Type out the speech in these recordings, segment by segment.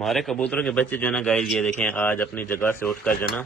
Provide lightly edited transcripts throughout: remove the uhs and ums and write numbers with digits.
हमारे कबूतरों के बच्चे जो ना गाइस ये देखें आज अपनी जगह से उठकर जो ना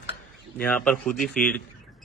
यहाँ पर खुद ही फीड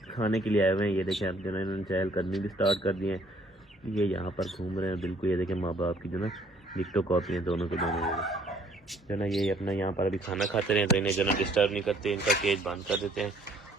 खाने के लिए आए हुए हैं। ये देखें अब जो ना इन्होंने चहल करनी भी स्टार्ट कर दिए हैं। ये यहाँ पर घूम रहे हैं बिल्कुल। ये देखें माँ बाप की जो ना डिक्टो कॉपी है दोनों के दोनों जो ना ये अपना यहाँ पर अभी खाना खाते रहे तो इन्हें जो ना डिस्टर्ब नहीं करते, इनका केज बंद कर देते हैं।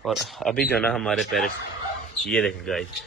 और अभी जो ना हमारे पेरेंट्स ये देखें गाइस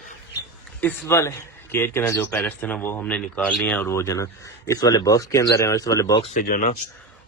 इस वाले केज के अंदर जो पैरेट्स थे ना वो हमने निकाल लिए हैं और वो जो ना इस वाले बॉक्स के अंदर है और इस वाले बॉक्स से जो ना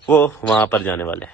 वो वहाँ पर जाने वाले हैं।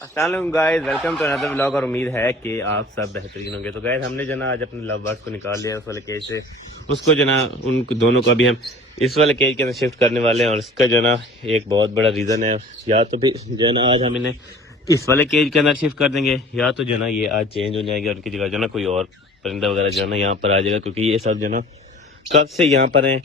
अस्सलाम वालेकुम guys, welcome to another vlog. और उम्मीद है कि आप सब बेहतरीन होंगे। तो गाइस हमने जो ना आज अपने लव बर्ड्स को निकाल लिया उस वाले केज से। उसको जो ना उन दोनों को अभी हम इस वाले केज के अंदर शिफ्ट करने वाले हैं। और इसका जो ना एक बहुत बड़ा रीज़न है, या तो फिर जो है ना आज हम इन्हें इस वाले केज के अंदर शिफ्ट कर देंगे, या तो जो ना ये आज चेंज हो जाएंगे और उनकी जगह जो ना कोई और परिंदा वगैरह जो ना यहाँ पर आ जाएगा। क्योंकि ये सब जो ना कब से यहाँ पर हैं,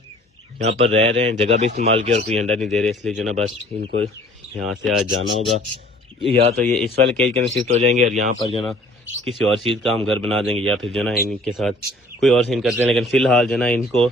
यहाँ पर रह रहे हैं, जगह भी इस्तेमाल की और कोई अंडा नहीं दे रहे, इसलिए जो ना बस इनको यहाँ से आज जाना होगा। या तो ये इस वाले केज के अंदर शिफ्ट हो जाएंगे और यहाँ पर जो ना किसी और चीज़ का हम घर बना देंगे, या फिर जो ना इनके साथ कोई और सीन करते हैं। लेकिन फिलहाल जो ना इनको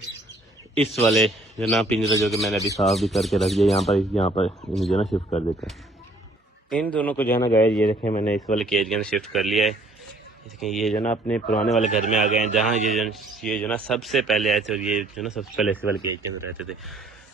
इस वाले जो ना पिंजरा जो कि मैंने अभी साफ भी करके रख दिया यहाँ पर इन्हें जो ना शिफ्ट कर देते हैं। इन दोनों को जो है ना गाइस ये देखें मैंने इस वाले केज के अंदर शिफ्ट कर लिया है। देखें ये जो ना अपने पुराने वाले घर में आ गए हैं जहाँ ये जो ना सबसे पहले आए थे और ये जो ना सबसे पहले इस वाले केज के अंदर रहते थे।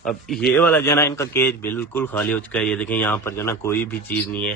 अब ये वाला जो ना इनका केज बिल्कुल खाली हो चुका है। ये देखें यहाँ पर जो ना कोई भी चीज़ नहीं है,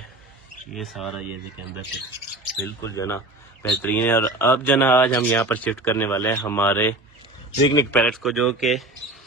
ये सारा ये देखें अंदर से बिल्कुल जो ना बेहतरीन है। और अब जो ना आज हम यहाँ पर शिफ्ट करने वाले हैं हमारे पिकनिक पैरेट्स को, जो कि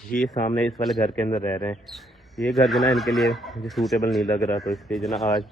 ये सामने इस वाले घर के अंदर रह रहे हैं। ये घर जो ना इनके लिए मुझे सूटेबल नहीं लग रहा, तो इसलिए जो ना आज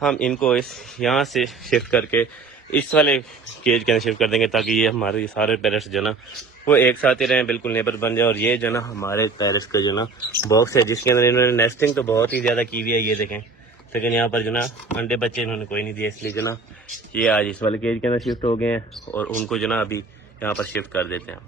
हम इनको इस यहाँ से शिफ्ट करके इस वाले केज के अंदर शिफ्ट कर देंगे, ताकि ये हमारे सारे पैरेट्स जो ना वो एक साथ ही रहें, बिल्कुल नेबर बन जाए। और ये जो ना हमारे पैरेट्स का जो ना बॉक्स है जिसके अंदर इन्होंने नेस्टिंग तो बहुत ही ज़्यादा की हुई है। ये देखें, लेकिन यहाँ पर जो ना अंडे बच्चे इन्होंने कोई नहीं दिए, इसलिए जो ना ये आज इस वाले केज के अंदर शिफ्ट हो गए हैं और उनको जो ना अभी यहाँ पर शिफ्ट कर देते हैं।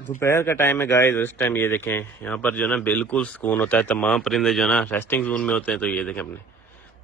दोपहर का टाइम है गाइस, उस टाइम ये देखें यहाँ पर जो ना बिल्कुल सुकून होता है। तमाम परिंदे जो ना रेस्टिंग जोन में होते हैं। तो ये देखें अपने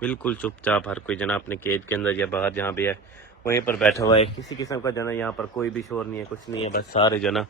बिल्कुल चुपचाप हर कोई जो ना अपने केज के अंदर या बाहर जहाँ भी है वहीं पर बैठा हुआ है। किसी किस्म का जो ना यहाँ पर कोई भी शोर नहीं है, कुछ नहीं है। बस सारे जो ना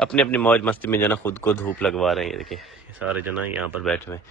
अपनी अपनी मौज मस्ती में जो ना खुद को धूप लगवा रहे हैं। ये देखिए ये सारे जो ना यहाँ पर बैठे हुए हैं।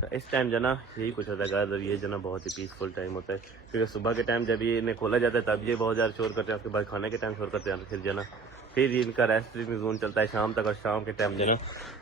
तो इस टाइम जो ना यही कुछ होता है गाइस। और ये जो ना बहुत ही पीसफुल टाइम होता है, क्योंकि सुबह के टाइम जब ये इन्हें खोला जाता है तब ये बहुत ज़्यादा शोर करते हैं। उसके बाद खाने के टाइम शोर करते हैं, फिर जो ना फिर इनका रेस्टिंग जोन चलता है शाम तक। और शाम के टाइम जो ना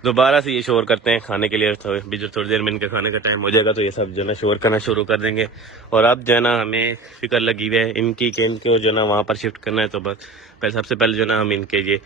दोबारा से ये शोर करते हैं खाने के लिए। थोड़ी देर में इनके खाने का टाइम हो जाएगा तो ये सब जो ना शोर करना शुरू कर देंगे। और अब जो ना हमें फिक्र लगी हुई है इनकी कि इनको जो ना वहाँ पर शिफ्ट करना है। तो बस सबसे पहले जो ना हम इनके ये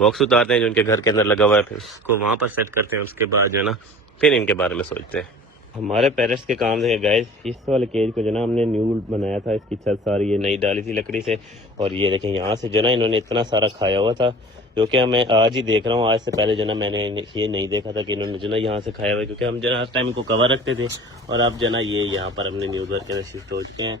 बॉक्स उतारते हैं जो इनके घर के अंदर लगा हुआ है, फिर उसको वहाँ पर सेट करते हैं। उसके बाद जो ना फिर इनके बारे में सोचते हैं। हमारे पेरेंट्स के काम देखे गाइस, इस वाले केज को जो ना हमने न्यू बनाया था, इसकी छत सारी ये नई डाली थी लकड़ी से। और ये देखें यहाँ से जो ना इन्होंने इतना सारा खाया हुआ था, जो कि मैं आज ही देख रहा हूँ। आज से पहले जो ना मैंने ये नहीं देखा था कि इन्होंने जो ना यहाँ से खाया हुआ है, क्योंकि हम जो ना हर टाइम इनको कवर रखते थे। और अब जो ना ये यहाँ पर अपने न्यू घर के अंदर शिफ्ट हो चुके हैं।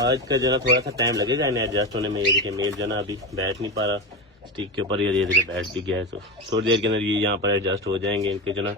आज का जो ना थोड़ा सा टाइम लगेगा इन्हें एडजस्ट होने में। ये देखिए मेल जो ना अभी बैठ नहीं पा रहा स्टिक के ऊपर, ये देखिए बैठ भी गया है। तो थोड़ी देर के अंदर ये यहाँ पर एडजस्ट हो जाएंगे। इनके जो ना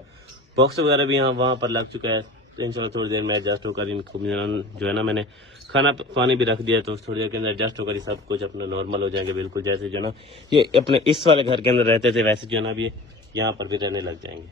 बॉक्स वगैरह भी यहाँ वहाँ पर लग चुका है, तो इंशाल्लाह थोड़ी देर में एडजस्ट होकर इनको जो है ना मैंने खाना पानी भी रख दिया, तो थोड़ी देर के अंदर एडजस्ट होकर सब कुछ अपना नॉर्मल हो जाएंगे। बिल्कुल जैसे जो ना ये अपने इस वाले घर के अंदर रहते थे वैसे जो ना भी यहाँ पर भी रहने लग जाएंगे।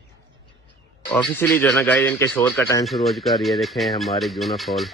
ऑफिशियली जो है ना गाइस इनके शोर का टाइम शुरू हो चुका है। ये देखें हमारे जूना फॉल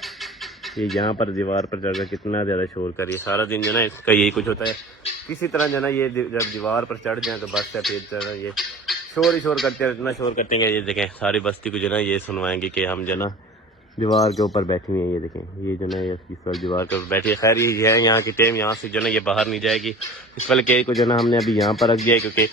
ये यहाँ पर दीवार पर चढ़कर कितना ज़्यादा शोर कर रही है। सारा दिन जो ना इसका यही कुछ होता है। किसी तरह जो ना ये जब दीवार पर चढ़ जाए तो बस फिर जो ना ये शोर ही शोर करते हैं, इतना शोर करते हैं। ये देखें सारी बस्ती को जो ना ये सुनवाएंगे कि हम जो ना दीवार के ऊपर बैठी हुई हैं। ये देखें ये जो ना ये इस वाले दीवार के ऊपर बैठी है। खैर ये है यहाँ की टेम, यहाँ से जो ना ये बाहर नहीं जाएगी। इस वाले केज को जो ना हमने अभी यहाँ पर रख दिया है, क्योंकि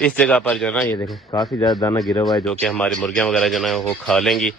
इस जगह पर जो ना ये देखें काफ़ी ज़्यादा दाना गिरा हुआ है, जो कि हमारी मुर्गियाँ वगैरह जो ना वो खा लेंगी,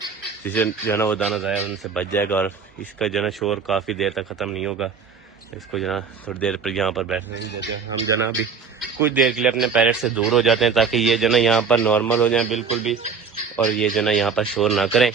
जिससे जो ना वो दाना ज़ाया उनसे बच जाएगा। और इसका जो ना शोर काफ़ी देर तक ख़त्म नहीं होगा। इसको जो ना थोड़ी देर पर यहाँ पर बैठने नहीं देते हैं। हम जो ना अभी कुछ देर के लिए अपने पैरेट से दूर हो जाते हैं, ताकि ये जो ना यहाँ पर नॉर्मल हो जाए बिल्कुल भी, और ये जो ना यहाँ पर शोर ना करें।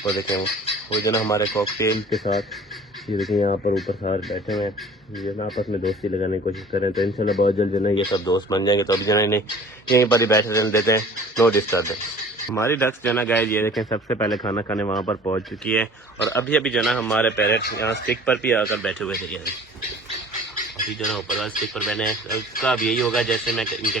तो देखें वो जो ना हमारे कॉकटेल के साथ ये देखें यहाँ पर ऊपर सारे बैठे हुए हैं। ये ना आपस में दोस्ती लगाने की कोशिश करें, तो इंशाल्लाह बहुत जल्द जो ना ये सब दोस्त बन जाएंगे। तो अभी जो ना इन्हें यहीं पर ही बैठे रहने देते हैं, नो डिस्टर्बेंस। हमारी डक्स जो ना गाइस ये देखें सबसे पहले खाना खाने वहाँ पर पहुँच चुकी है। और अभी अभी जो ना हमारे पैरेट्स यहाँ स्टिक पर भी आकर बैठे हुए थे। अभी जो ना ऊपर वाले स्टिक पर बैठे हैं। उसका अब यही होगा, जैसे मैं इनके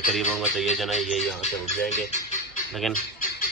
करीब आऊँगा तो ये जो ना ये यहाँ से उठ जाएंगे। लेकिन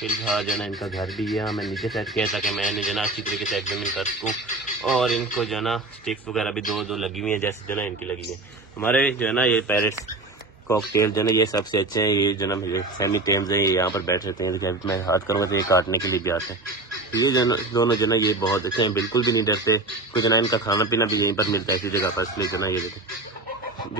फिलहाल जो है ना इनका घर भी है, मैं नीचे सेट किया ताकि मैं इन्हें जो ना अच्छी तरीके से एग्जामिन कर सकूँ। और इनको जो है ना स्टिक्स वगैरह भी दो लगी हुई हैं, जैसे जो ना इनकी लगी हुई है। हमारे जो है ना ये पैरेट्स कॉकटेल जो है ये सबसे अच्छे हैं। ये जो ना सेमी टेम्स हैं, ये यहाँ पर बैठ रहते हैं। देखिए मैं हाथ करूँगा तो ये काटने के लिए भी आते हैं। ये जो दोनों जो ना ये बहुत अच्छे हैं, बिल्कुल भी नहीं डरते। कुछ ना इनका खाना पीना भी यहीं पर मिलता है इसी जगह पर, इसलिए जो ना ये देखें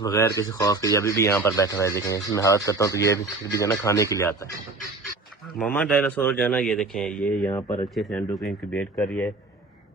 बगैर किसी खौफ के अभी भी यहाँ पर बैठा हुआ है। देखें मैं हाथ करता हूँ तो ये भी जो ना खाने के लिए आता है। मम्मा डायनासोर जो है ना ये देखें ये यहाँ पर अच्छे से अंडों को इंक्यूबेट कर रही है,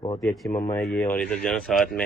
बहुत ही अच्छी मम्मा है ये। और इधर जो ना साथ में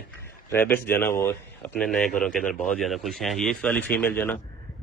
रैबिट्स जो ना वो अपने नए घरों के अंदर बहुत ज़्यादा खुश हैं। ये इस वाली फीमेल जो ना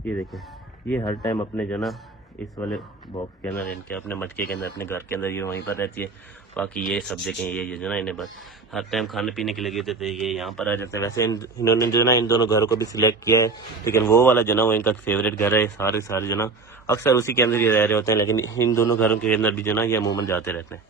ये देखें ये हर टाइम अपने जो ना इस वाले बॉक्स के अंदर इनके अपने मटके के अंदर अपने घर के अंदर ये वहीं पर रहती है। बाकी ये सब देखें ये जो ना इन्हें बस हर टाइम खाने पीने के लिए देते ये यहाँ पर आ जाते हैं। वैसे इन्होंने जो ना इन दोनों घरों को भी सिलेक्ट किया है, लेकिन वो वाला जो ना वो इनका फेवरेट घर है। सारे जो ना अक्सर उसी के अंदर ये रह रहे होते हैं, लेकिन इन दोनों घरों के अंदर भी जो ना ये अमूमन जाते रहते हैं।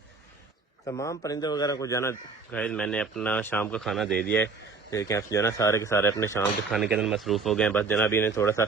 तमाम परिंदे वगैरह को जाना गाइस मैंने अपना शाम का खाना दे दिया है। लेकिन अब जो ना सारे के सारे अपने शाम के खाने के अंदर मसरूफ़ हो गए हैं। बस जनाब इन्हें थोड़ा सा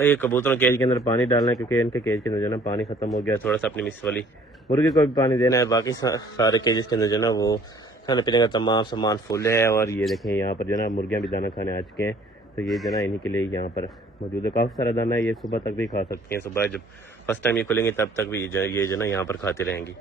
ये कबूतरों केज के अंदर पानी डालना है, क्योंकि इनके केज के अंदर जो ना पानी ख़त्म हो गया। थोड़ा सा अपनी मिस वाली मुर्गी को भी पानी देना है। बाकी सारे केजेस के अंदर जो ना वो खाने पीने का तमाम सामान फुल है। और ये देखें यहाँ पर जो ना मुर्गियाँ भी दाना खाने आ चुके हैं, तो ये जो ना इन्हीं के लिए यहाँ पर मौजूद है। काफ़ी सारा दाना है, ये सुबह तक भी खा सकती हैं। सुबह जब फर्स्ट टाइम ये खुलेंगे तब तक भी ये जो ना यहाँ पर खाते रहेंगी।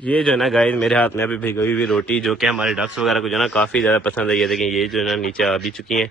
ये जो है ना गाइस मेरे हाथ में अभी भिगोई हुई रोटी, जो कि हमारे डक्स वगैरह को जो ना काफ़ी ज़्यादा पसंद है। ये देखें ये जो है ना नीचे आ भी चुकी हैं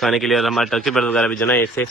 खाने के लिए। और हमारे टर्की बर्ड वगैरह भी जो ना इससे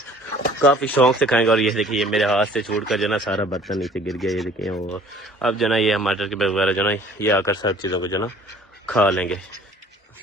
काफ़ी शौक से खाएंगे। और ये देखिए ये मेरे हाथ से छूट कर जो ना सारा बर्तन नीचे गिर गया। ये देखिए वो अब जो ना ये हमारे टर्की बर्ड वगैरह जो ना ये आकर सब चीज़ों को जो ना खा लेंगे।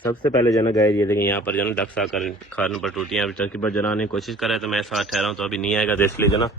सबसे पहले जो ना गाइस ये देखें यहाँ पर जो ना डक्स आकर खाने पर टूटियाँ। अभी टर्की बर्ड जनाने की कोशिश कर रहे हैं, तो मैं साथ ठहरा हूँ तो अभी नहीं आएगा, तो इसलिए जो ना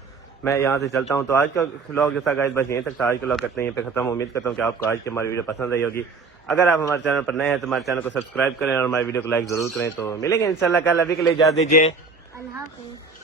मैं यहाँ से चलता हूँ। तो आज का व्लॉग जो था गाइस बस यहीं तक था। आज का व्लॉग करते हैं यहीं पे खत्म। उम्मीद करता हूँ कि आपको आज की हमारी वीडियो पसंद आई होगी। अगर आप हमारे चैनल पर नए हैं तो हमारे चैनल को सब्सक्राइब करें और हमारी वीडियो को लाइक जरूर करें। तो मिलेंगे इंशाल्लाह कल। अभी के लिए इजाज़त दीजिए, अल्लाह हाफ़िज़।